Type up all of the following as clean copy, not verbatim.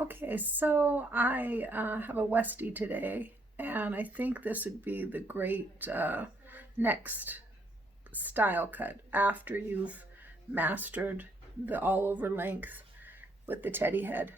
Okay, so I have a Westie today, and I think this would be the great next style cut after you've mastered the all over length with the teddy head.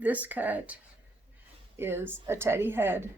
This cut is a teddy head,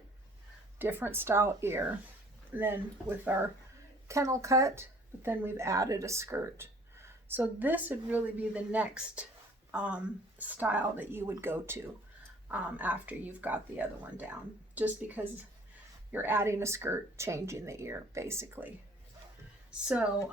different style ear, and then with our kennel cut, but then we've added a skirt. So this would really be the next style that you would go to after you've got the other one down, just because you're adding a skirt, changing the ear basically. So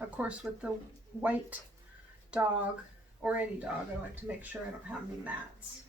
of course with the white dog or any dog, I like to make sure I don't have any mats.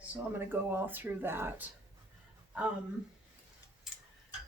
So I'm going to go all through that.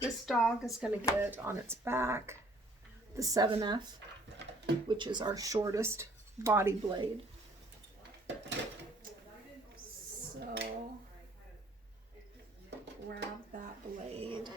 This dog is going to get on its back the 7F, which is our shortest body blade. So grab that blade.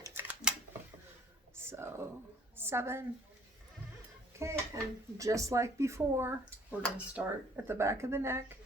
So 7. Okay, and just like before, we're going to start at the back of the neck.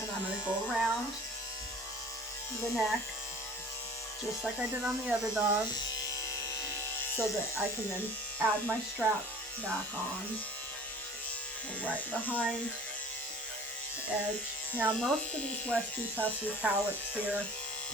And I'm going to go around the neck, just like I did on the other dog, so that I can then add my strap back on, right behind the edge. Now most of these Westies have some cowlicks here.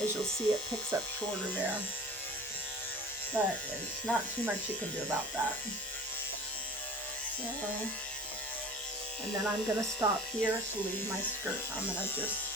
As you'll see, it picks up shorter there, but it's not too much you can do about that. So, and then I'm going to stop here to leave my skirt. I'm going to just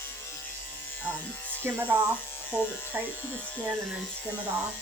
skim it off, hold it tight to the skin, and then skim it off,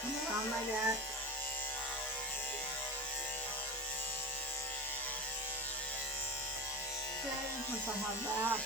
come around my neck. Okay, once I have that,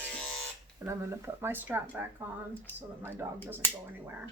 and I'm going to put my strap back on so that my dog doesn't go anywhere.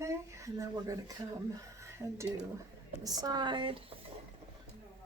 Okay, and then we're going to come and do the side,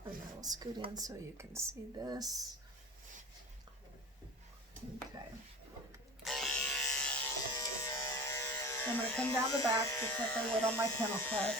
and then we'll scoot in so you can see this. Okay. So I'm going to come down the back just like I would on my kennel cut.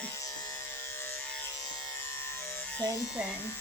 Same thing.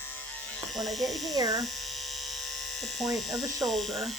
When I get here, the point of the shoulder,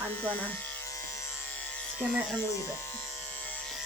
I'm going to skim it and leave it.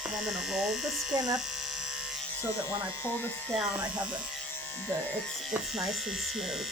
And I'm going to roll the skin up so that when I pull this down, I have it's nice and smooth.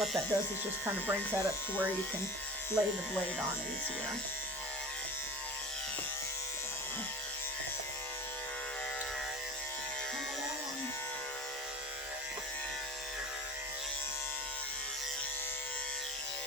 What that does is just kind of brings that up to where you can lay the blade on easier.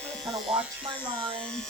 I'm going to kind of watch my line,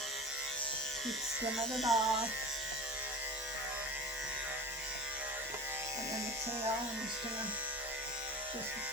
keep skimming it off. And then the tail, I'm just going to,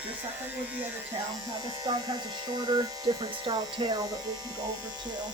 just like I would the other tail. Now this dog has a shorter, different style tail that we can go over too.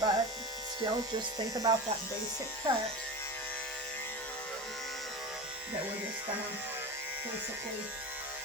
But still, just think about that basic cut that we're just going to basically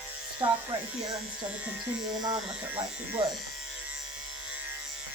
stop right here instead of continuing on with it like we would.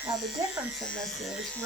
Now the difference in this is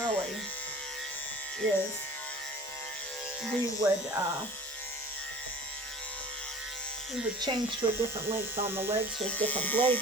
we would change to a different length on the legs with different blade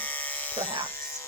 perhaps.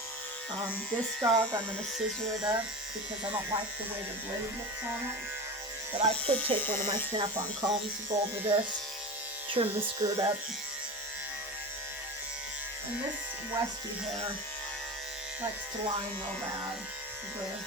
This dog, I'm going to scissor it up because I don't like the way the blade looks on it. But I could take one of my snap-on combs, go over this, trim the skirt up. And this Westie hair likes to line real bad. The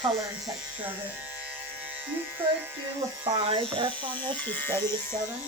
color and texture of it. You could do a 5F on this instead of the 7.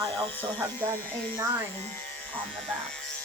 I also have done a 9 on the backs.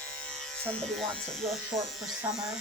Somebody wants it real short for summer.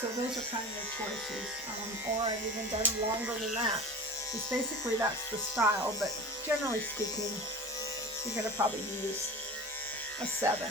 So those are kind of the choices. Or I've even done them longer than that. Just basically that's the style, but generally speaking, you're going to probably use a 7.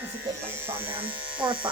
It's a good length on them, or a 5.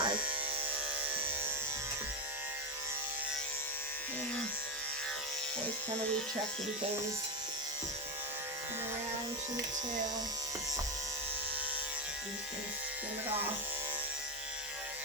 Always kind of rechecking things. Come around to the tail. I'm just going to skim it off.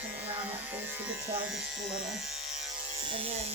Come around that base of the tail just a little. And then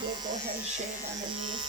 we'll go ahead and shave underneath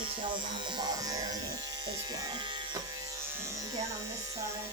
the tail around the bottom area as well. And again on this side.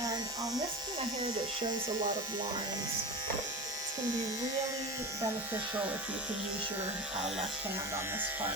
And on this kind of hair that shows a lot of lines, it's going to be really beneficial if you can use your left hand on this part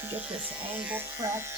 to get this angle correct.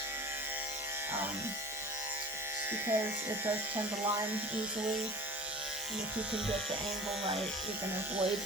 Because it does tend to line easily, and if you can get the angle right, you're going to avoid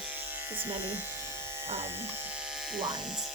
as many lines.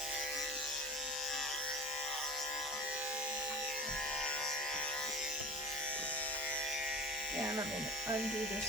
And I'm going to undo this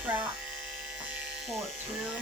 strap, pull it through.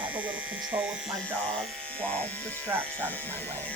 I have a little control with my dog while the strap's out of my way.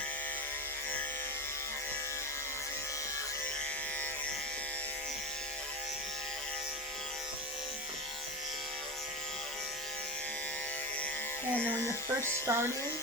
And when you're first starting,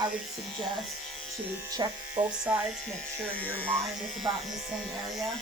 I would suggest to check both sides, make sure your line is about in the same area.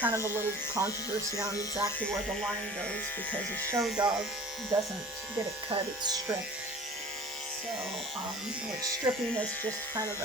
Kind of a little controversy on exactly where the line goes, because a show dog doesn't get it cut, it's stripped. So, which stripping is just kind of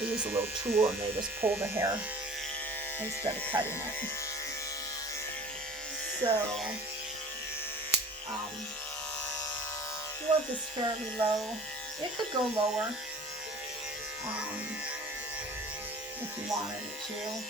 they use a little tool and they just pull the hair instead of cutting it. So, you want this fairly low. It could go lower if you wanted it to.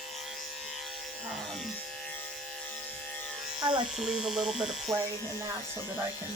I like to leave a little bit of play in that so that I can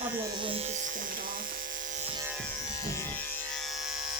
have a little room to skin it off.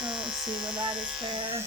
So let's see where that is there.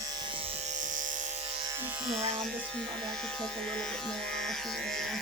Looking around this one, maybe I could take a little bit more off of there.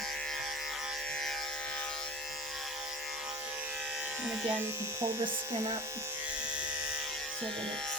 And again, you can pull this skin up so that it's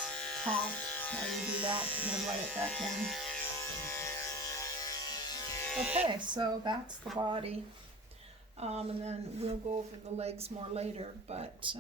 taut while you do that, and then let it back in. Okay, so that's the body. And then we'll go over the legs more later, but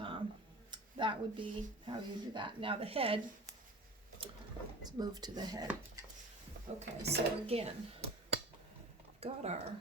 that would be how you do that. Now the head, let's move to the head. Okay, so again, got our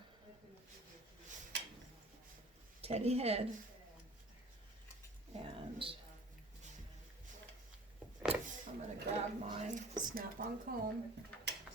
teddy head, and I'm going to grab my snap-on comb,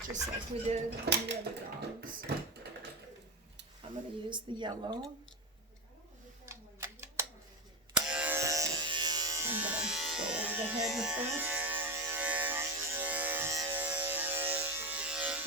just like we did on the other dogs. I'm going to use the yellow. I'm going to go over the head with this.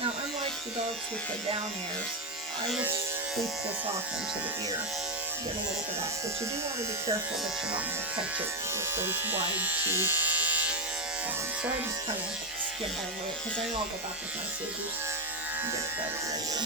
Now, unlike the dogs with the down ears, I will scoop this off into the ear, get a little bit off. But you do want to be careful that you're not going to catch it with those wide teeth. So I just kind of skim over it, because I know I'll go back with my scissors and get it better later.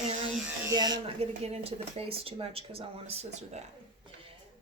And again, I'm not going to get into the face too much because I want to scissor that.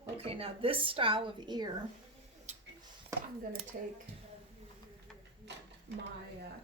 Okay, now this style of ear, I'm going to take my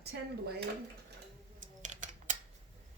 10 blade,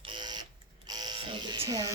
so the 10.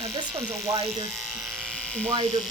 Now this one's a wider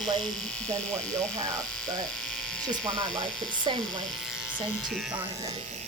blade than what you'll have, but it's just one I like. It's same length, same teeth on it and everything.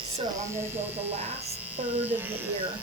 So I'm going to go the last third of the ear.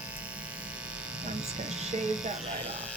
I'm just going to shave that right off.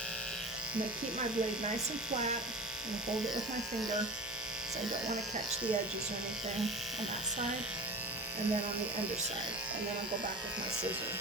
I'm going to keep my blade nice and flat and hold it with my finger, so I don't want to catch the edges or anything on that side. And then on the underside, and then I'll go back with my scissor.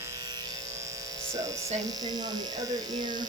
So same thing on the other ear.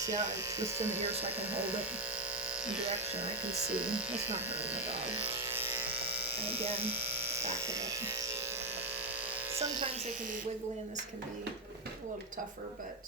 See how I twist in the ear so I can hold it in direction I can see. It's not hurting the dog. And again, back it up. Sometimes they can be wiggly and this can be a little tougher, but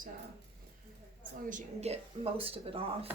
as long as you can get most of it off.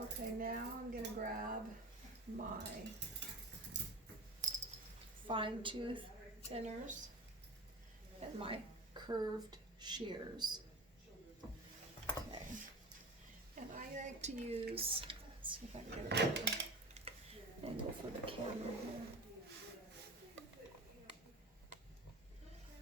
Okay, now I'm going to grab my fine tooth thinners and my curved shears. Okay, and I like to use, let's see if I can get a better angle for the camera here.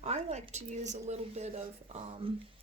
I like to use a little bit of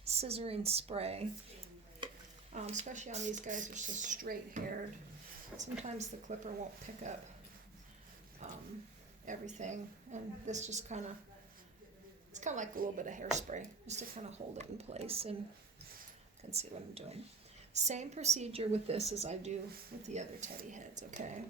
scissoring spray, especially on these guys who are so straight haired. Sometimes the clipper won't pick up everything, and this just kind of, it's kind of like a little bit of hairspray, just to kind of hold it in place, and you can see what I'm doing. Same procedure with this as I do with the other teddy heads, okay?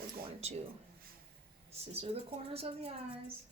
We're going to scissor the corners of the eyes.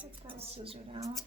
Get those scissored out.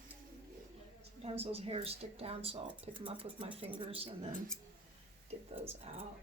Sometimes those hairs stick down, so I'll pick them up with my fingers and then get those out.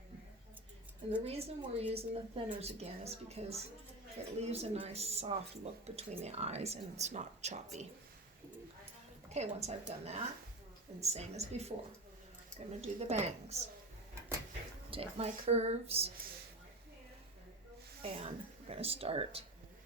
And the reason we're using the thinners again is because it leaves a nice soft look between the eyes and it's not choppy. Okay, once I've done that, and same as before, I'm going to do the bangs. Take my curves, and we're going to start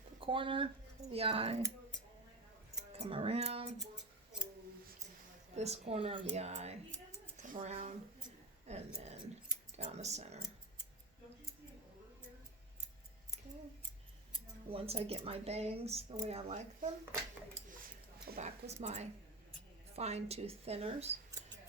the corner of the eye, come around, this corner of the eye, come around, and then down the center. Okay. Once I get my bangs the way I like them, go back with my fine tooth thinners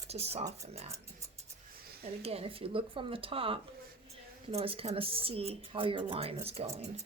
to soften that. And again, if you look from the top, you can always kind of see how your line is going.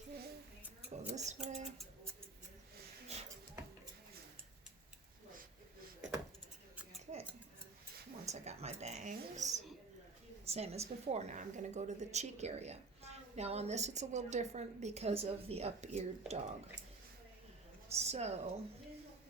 Okay, go this way. Okay, once I got my bangs, same as before, now I'm going to go to the cheek area. Now on this it's a little different because of the up-eared dog. So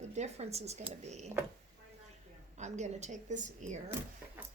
the difference is going to be, I'm going to take this ear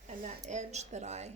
and that edge that I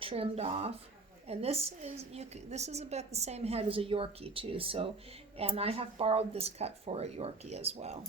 trimmed off, and this is about the same head as a Yorkie too. So, and I have borrowed this cut for a Yorkie as well.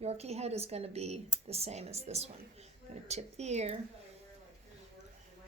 Yorkie head is going to be the same as this one. I'm going to tip the ear.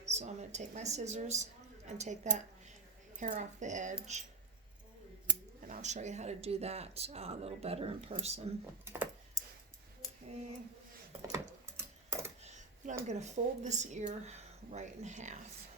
So I'm going to take my scissors and take that hair off the edge, and I'll show you how to do that a little better in person. Okay. And I'm going to fold this ear right in half.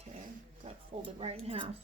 Okay, got it folded right in half.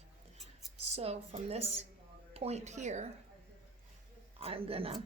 So from this point here, I'm going to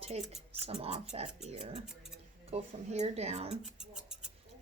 take some off that ear, go from here down,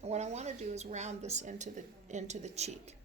and what I want to do is round this into the cheek.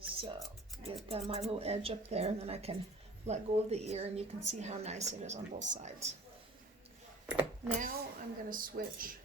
So get my little edge up there, and then I can let go of the ear, and you can see how nice it is on both sides. Now I'm going to switch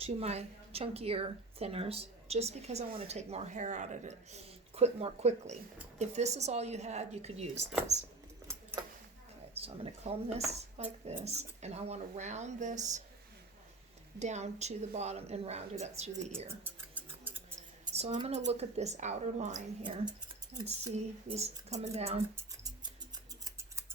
to my chunkier thinners, just because I want to take more hair out of it more quickly. If this is all you had, you could use this. Okay, so I'm going to comb this like this, and I want to round this down to the bottom and round it up through the ear. So I'm going to look at this outer line here and see these coming down.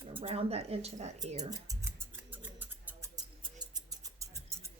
I'm going to round that into that ear.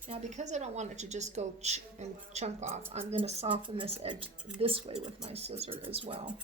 Now, because I don't want it to just go and chunk off, I'm going to soften this edge this way with my scissor as well.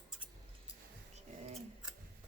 Okay, and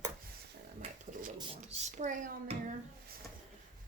I might put a little more spray on there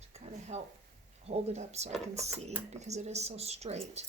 to kind of help hold it up so I can see, because it is so straight.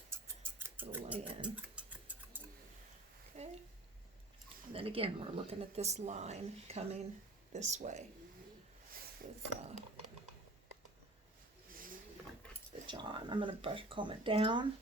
It'll lay in. Okay, and then again, we're looking at this line coming this way with the jaw. And I'm going to comb it down.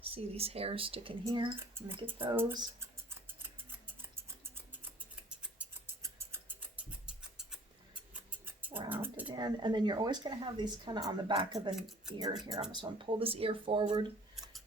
See these hairs sticking here? I'm going to get those. Round it in, and then you're always going to have these kind of on the back of the ear here. So I'm going to pull this ear forward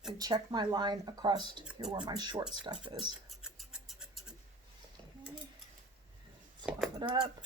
and check my line across here where my short stuff is. Okay. Fluff it up.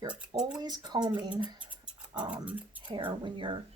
You're always combing hair when you're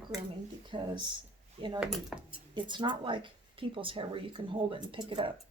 grooming, because you know it's not like people's hair where you can hold it and pick it up.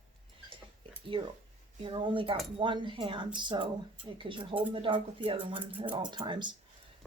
You're only got one hand, so because you're holding the dog with the other one at all times,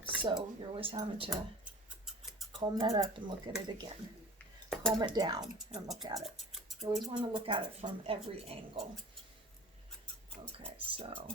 so you're always having to comb that up and look at it again, comb it down and look at it. You always want to look at it from every angle. Okay, so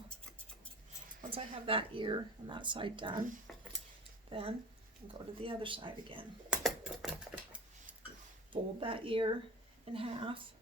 once I have that ear and that side done, then I'll go to the other side again. fold that ear in half.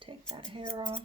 Take that hair off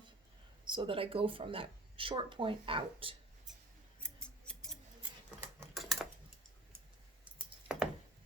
so that I go from that short point out.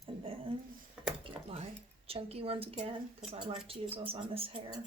And then get my chunky ones again, because I like to use those on this hair.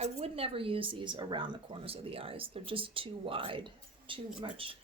I would never use these around the corners of the eyes. They're just too wide, too much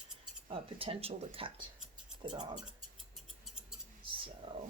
potential to cut the dog. So,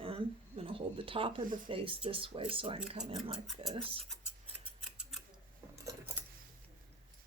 and I'm going to hold the top of the face this way so I can come in like this.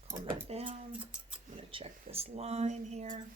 Comb that down. I'm going to check this line here.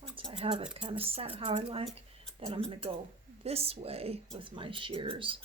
Once I have it kind of set how I like, then I'm going to go this way with my shears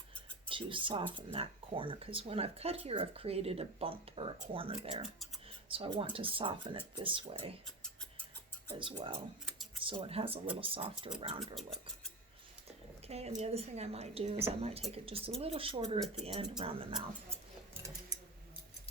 to soften that corner, because when I've cut here I've created a bump or a corner there, so I want to soften it this way as well so it has a little softer, rounder look. Okay, and the other thing I might do is I might take it just a little shorter at the end around the mouth.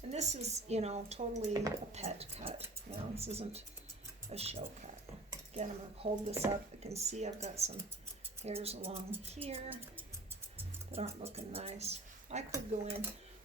And this is, you know, totally a pet cut, you know, this isn't a show cut. Again, I'm going to hold this up. I can see I've got some hairs along here that aren't looking nice. I could go in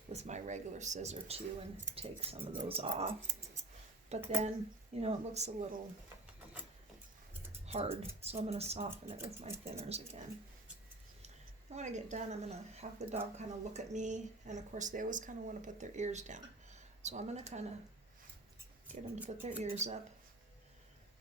with my regular scissor too and take some of those off, but then, you know, it looks a little hard, so I'm going to soften it with my thinners again. When I get done, I'm going to have the dog kind of look at me, and of course they always kind of want to put their ears down, so I'm going to kind of get them to put their ears up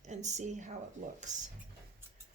and see how it looks.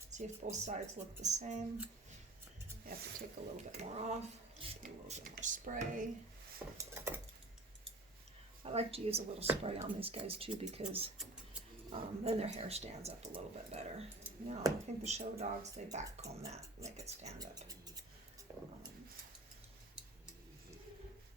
See if both sides look the same. You have to take a little bit more off, put a little bit more spray. I like to use a little spray on these guys too, because then their hair stands up a little bit better. You know, I think the show dogs, they back comb that, make it stand up.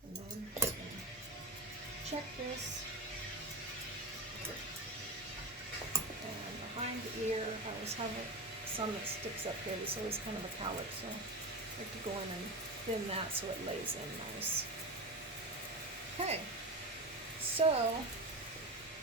And then just gonna check this. And behind the ear, I always have some that sticks up here. This always kind of a cowlick, so I have to go in and thin that so it lays in nice. Okay, so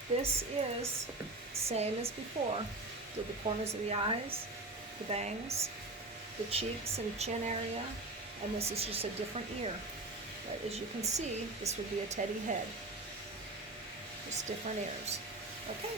this is same as before. Did the corners of the eyes, the bangs, the cheeks and chin area, and this is just a different ear. But as you can see, this would be a teddy head. Just different ears. Okay.